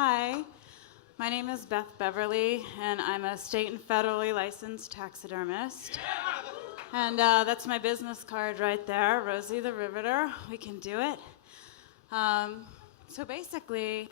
Hi, my name is Beth Beverly, and I'm a state and federally licensed taxidermist. And that's my business card right there, Rosie the Riveter. We can do it. So basically,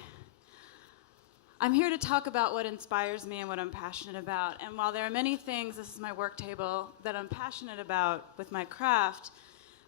I'm here to talk about what inspires me and what I'm passionate about. And while there are many things, this is my work table, that I'm passionate about with my craft,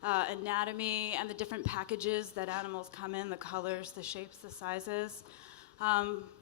anatomy and the different packages that animals come in, the colors, the shapes, the sizes.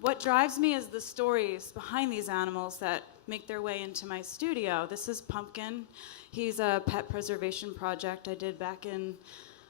What drives me is the stories behind these animals that make their way into my studio. This is Pumpkin. He's a pet preservation project I did back in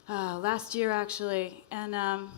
last year, actually. And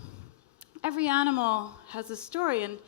every animal has a story, and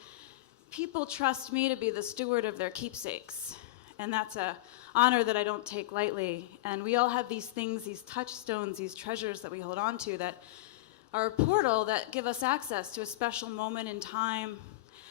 people trust me to be the steward of their keepsakes. And that's an honor that I don't take lightly. And we all have these things, these touchstones, these treasures that we hold on to that are a portal that give us access to a special moment in time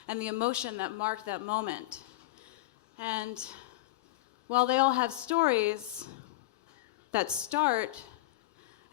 and the emotion that marked that moment. And while they all have stories that start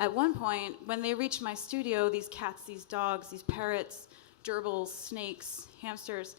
at one point, when they reach my studio, these cats, these dogs, these parrots, gerbils, snakes, hamsters,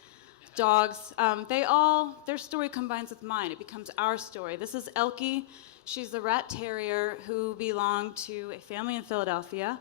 dogs, their story combines with mine. It becomes our story. This is Elkie. She's the rat terrier who belonged to a family in Philadelphia.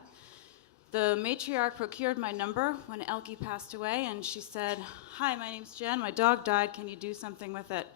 The matriarch procured my number when Elkie passed away, and she said, "Hi, my name's Jen. My dog died. Can you do something with it?"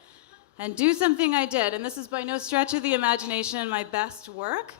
And do something I did. And this is by no stretch of the imagination my best work,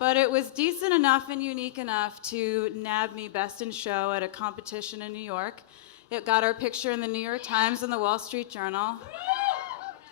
but it was decent enough and unique enough to nab me best in show at a competition in New York. It got our picture in the New York Times and the Wall Street Journal.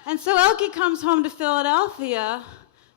And so Elkie comes home to Philadelphia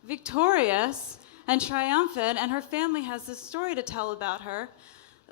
victorious and triumphant, and her family has this story to tell about her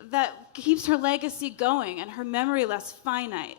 that keeps her legacy going and her memory less finite.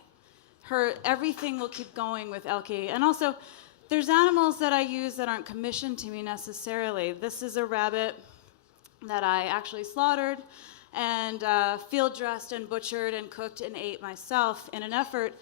Everything will keep going with Elkie. And also, there's animals that I use that aren't commissioned to me necessarily. This is a rabbit that I actually slaughtered and field dressed and butchered and cooked and ate myself in an effort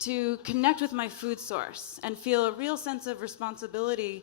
to connect with my food source and feel a real sense of responsibility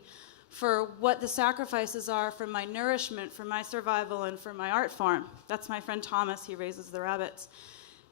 for what the sacrifices are for my nourishment, for my survival, and for my art form. That's my friend Thomas. He raises the rabbits.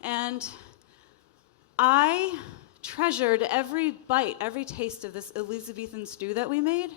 And I treasured every bite, every taste of this Elizabethan stew that we made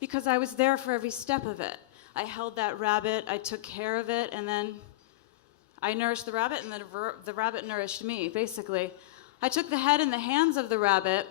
because I was there for every step of it. I held that rabbit, I took care of it, and then I nourished the rabbit, and the rabbit nourished me, basically. I took the head and the hands of the rabbit,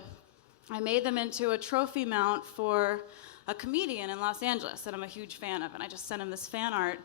I made them into a trophy mount for a comedian in Los Angeles that I'm a huge fan of, and I just sent him this fan art.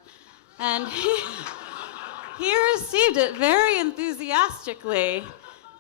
And he received it very enthusiastically.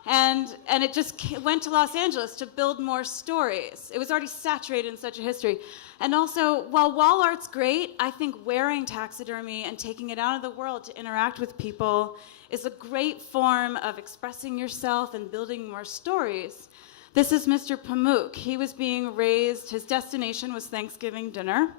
And it just went to Los Angeles to build more stories. It was already saturated in such a history. And also, while wall art's great, I think wearing taxidermy and taking it out of the world to interact with people is a great form of expressing yourself and building more stories. This is Mr. Pamuk. He was being raised, his destination was Thanksgiving dinner.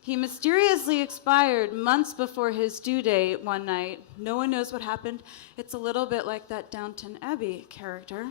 He mysteriously expired months before his due date one night. No one knows what happened. It's a little bit like that Downton Abbey character.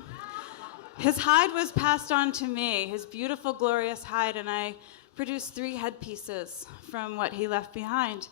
His hide was passed on to me, his beautiful, glorious hide, and I produced 3 headpieces from what he left behind.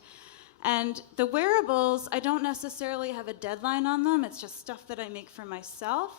And the wearables, I don't necessarily have a deadline on them. It's just stuff that I make for myself.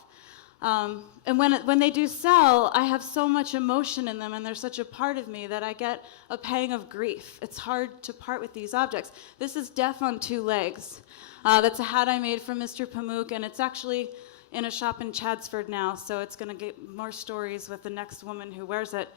And when they do sell, I have so much emotion in them, and they're such a part of me that I get a pang of grief. It's hard to part with these objects. This is Death on 2 Legs. That's a hat I made for Mr. Pamuk, and it's actually in a shop in Chadsford now, so it's going to get more stories with the next woman who wears it.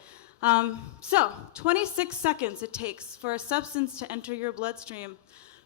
So, 26 seconds it takes for a substance to enter your bloodstream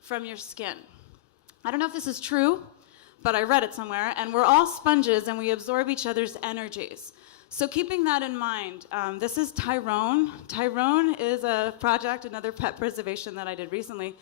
from your skin. I don't know if this is true, but I read it somewhere, and we're all sponges and we absorb each other's energies. So keeping that in mind, this is Tyrone. Tyrone is a project, another pet preservation that I did recently.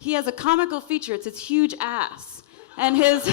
He has a comical feature, it's his huge ass. And his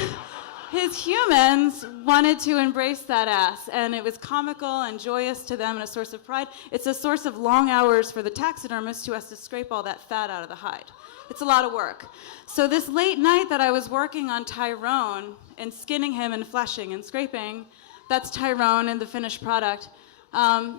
humans wanted to embrace that ass, and it was comical and joyous to them and a source of pride. It's a source of long hours for the taxidermist who has to scrape all that fat out of the hide. It's a lot of work. So this late night that I was working on Tyrone and skinning him and fleshing and scraping, that's Tyrone and the finished product. I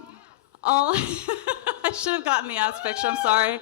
should have gotten the ass picture, I'm sorry.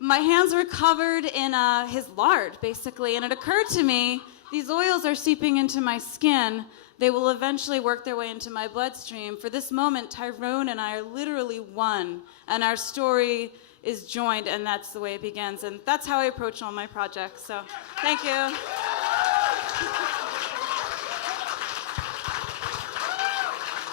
My hands were covered in his lard, basically, and it occurred to me These oils are seeping into my skin. They will eventually work their way into my bloodstream. For this moment, Tyrone and I are literally one, and our story is joined, and that's the way it begins. And that's how I approach all my projects. So thank you.